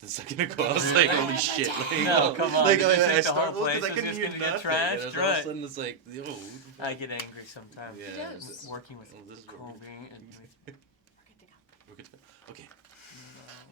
just a second ago. I was like, holy shit. Like, No, come on. Like, You I think the whole startled place because I is couldn't just hear gonna get nothing. trashed? And all of a Right. sudden it's like, yo. I get angry sometimes. Yeah. Working with This is what Cobie and we're good to go. Okay.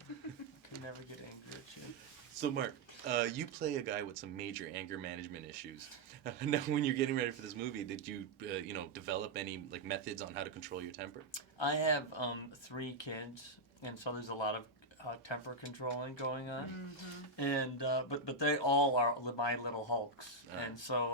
no, I can never get angry at you. So, Mark, you play a guy with some major anger management issues. Now, when you're getting ready for this movie, did you, develop any like methods on how to control your temper? I have 3 kids, and so there's a lot of temper controlling going on, and but they all are my little Hulks, and so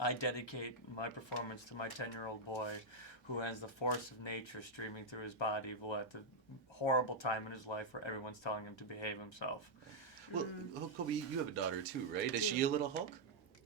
I dedicate my performance to my 10-year-old boy, who has the force of nature streaming through his body, at the horrible time in his life where everyone's telling him to behave himself. Well, Cobie, you have a daughter too, right? Is she a little Hulk?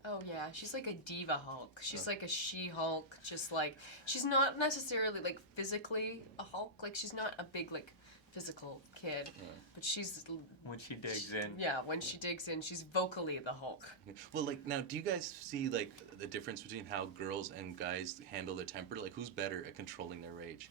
Oh yeah, she's like a diva Hulk. She's like a she-Hulk, just like, she's not necessarily like physically a Hulk, like she's not a big like physical kid, but she's... When she digs in. Yeah, when she digs in, she's vocally the Hulk. Well, like, now, do you guys see, like, the difference between how girls and guys handle their temper? Like, who's better at controlling their rage?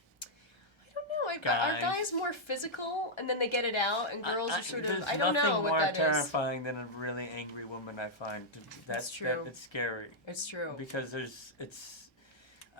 I don't know. Are guys more physical, and then they get it out, and girls are sort of... I don't know what that is. There's nothing more terrifying than a really angry woman, I find. That's true. It's scary. It's true. Because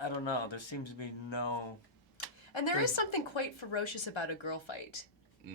I don't know, there seems to be no... And there is something quite ferocious about a girl fight.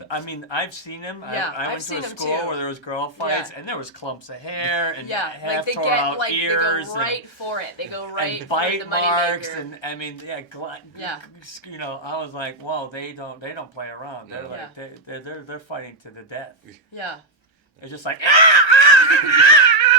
I mean, I've seen them. Yeah, I went to a school where there was girl fights, and there was clumps of hair, and half tore out ears, they go right for it. They go right and for bite the money marks, maker. and I mean, I was like, whoa, they don't play around. They're like they're fighting to the death. Yeah. They're just like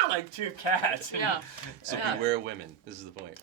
like 2 cats. Yeah. So beware of women. This is the point.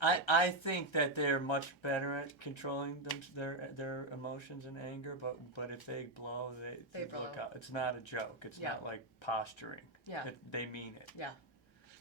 I think that they're much better at controlling their emotions and anger, but if they blow, they look out. It's not a joke. It's not like posturing. Yeah. They mean it. Yeah.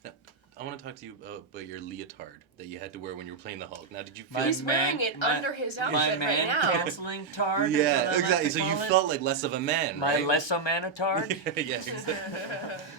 Now, I want to talk to you about your leotard that you had to wear when you were playing the Hulk. Now, did you feel... He's wearing it under his outfit right now. My man-canceling tard? Yeah, exactly. So you felt like less of a man, right? My lesso-manitard? Yeah, exactly.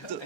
So,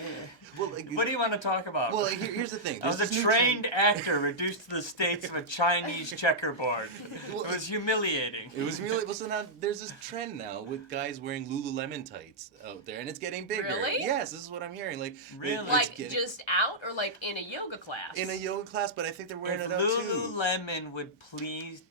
well, like, what do you want to talk about? Well, here's the thing. I was a trained actor reduced to the states of a Chinese checkerboard. It was humiliating. It was humiliating. Well, so now there's this trend now with guys wearing Lululemon tights out there, and it's getting bigger. Really? Yes, this is what I'm hearing. Like, really? Like just out, or like in a yoga class? In a yoga class, but I think they're wearing it out too. Lululemon would please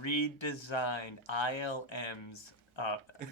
redesign ILM's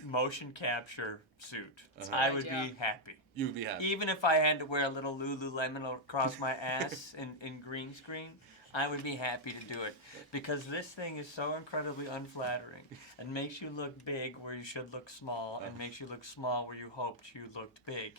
motion capture suit, I would be happy. You would be happy. Even if I had to wear a little Lululemon across my ass in green screen, I would be happy to do it. Because this thing is so incredibly unflattering and makes you look big where you should look small, and makes you look small where you hoped you looked big.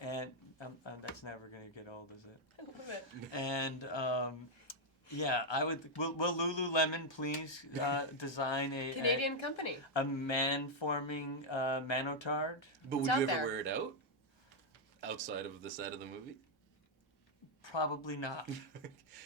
And that's never going to get old, is it? I love it. And yeah, I would. Will Lululemon please design a Canadian company, a man-forming manotard? But would you ever wear it out? Outside of the set of the movie? Probably not.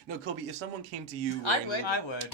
No, Cobie, if someone came to you wearing... I would.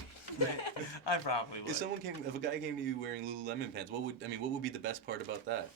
I probably would. If a guy came to you wearing Lululemon pants, what would be the best part about that?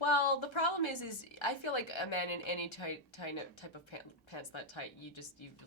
Well, the problem is I feel like a man in any type of pants that tight, you're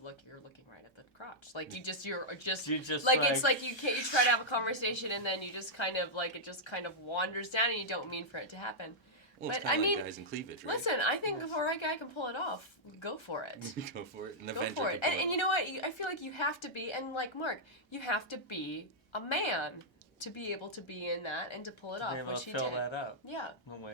looking right at the crotch. Like you're just like it's like you try to have a conversation, and then you just kind of like it just kind of wanders down, and you don't mean for it to happen. Well, it's kind of like guys in cleavage, right? Listen, I think if a right guy can pull it off, go for it. Go for it. Go for it. And you know what? I feel like you have to be, and like Mark, you have to be a man to be able to be in that and to pull it off, which he did. Fill that out. Yeah. The way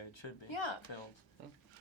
it should be. Yeah. Filled.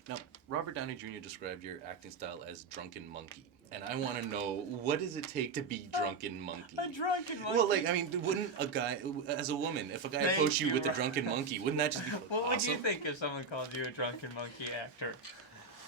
Now, Robert Downey Jr. described your acting style as drunken monkey. And I want to know, what does it take to be drunken monkey? A drunken monkey? Well, like, I mean, wouldn't a guy, as a woman, if a guy approached you with a drunken monkey, wouldn't that just be awesome? What would you think if someone called you a drunken monkey actor?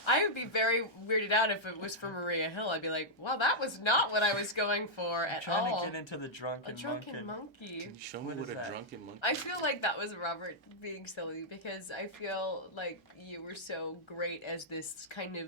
I would be very weirded out if it was for Maria Hill. I'd be like, well, that was not what I was going for at all. I'm trying to get into the drunken monkey. A drunken monkey. Can you show me what a drunken monkey I feel like that was Robert being silly, because I feel like you were so great as this kind of,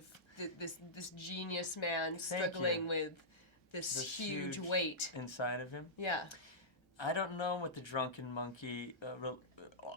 this genius man struggling with this huge weight. Inside of him? Yeah. I don't know what the drunken monkey,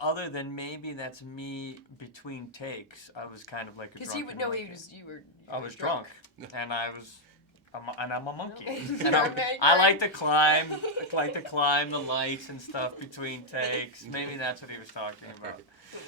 other than maybe that's me between takes. I was kind of like a drunken monkey. Because I was drunk, and I'm a monkey. And and I like to climb the lights and stuff between takes. Maybe that's what he was talking about.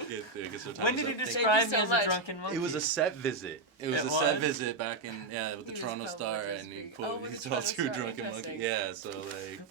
get some time. When did he Thank describe you me so as much. a drunken monkey? It was a set visit. It was It a set was? visit back in with the He was Toronto probably Star, just and he being- quoted with he the told Toronto two Star, drunken monkeys. interesting. Yeah, so like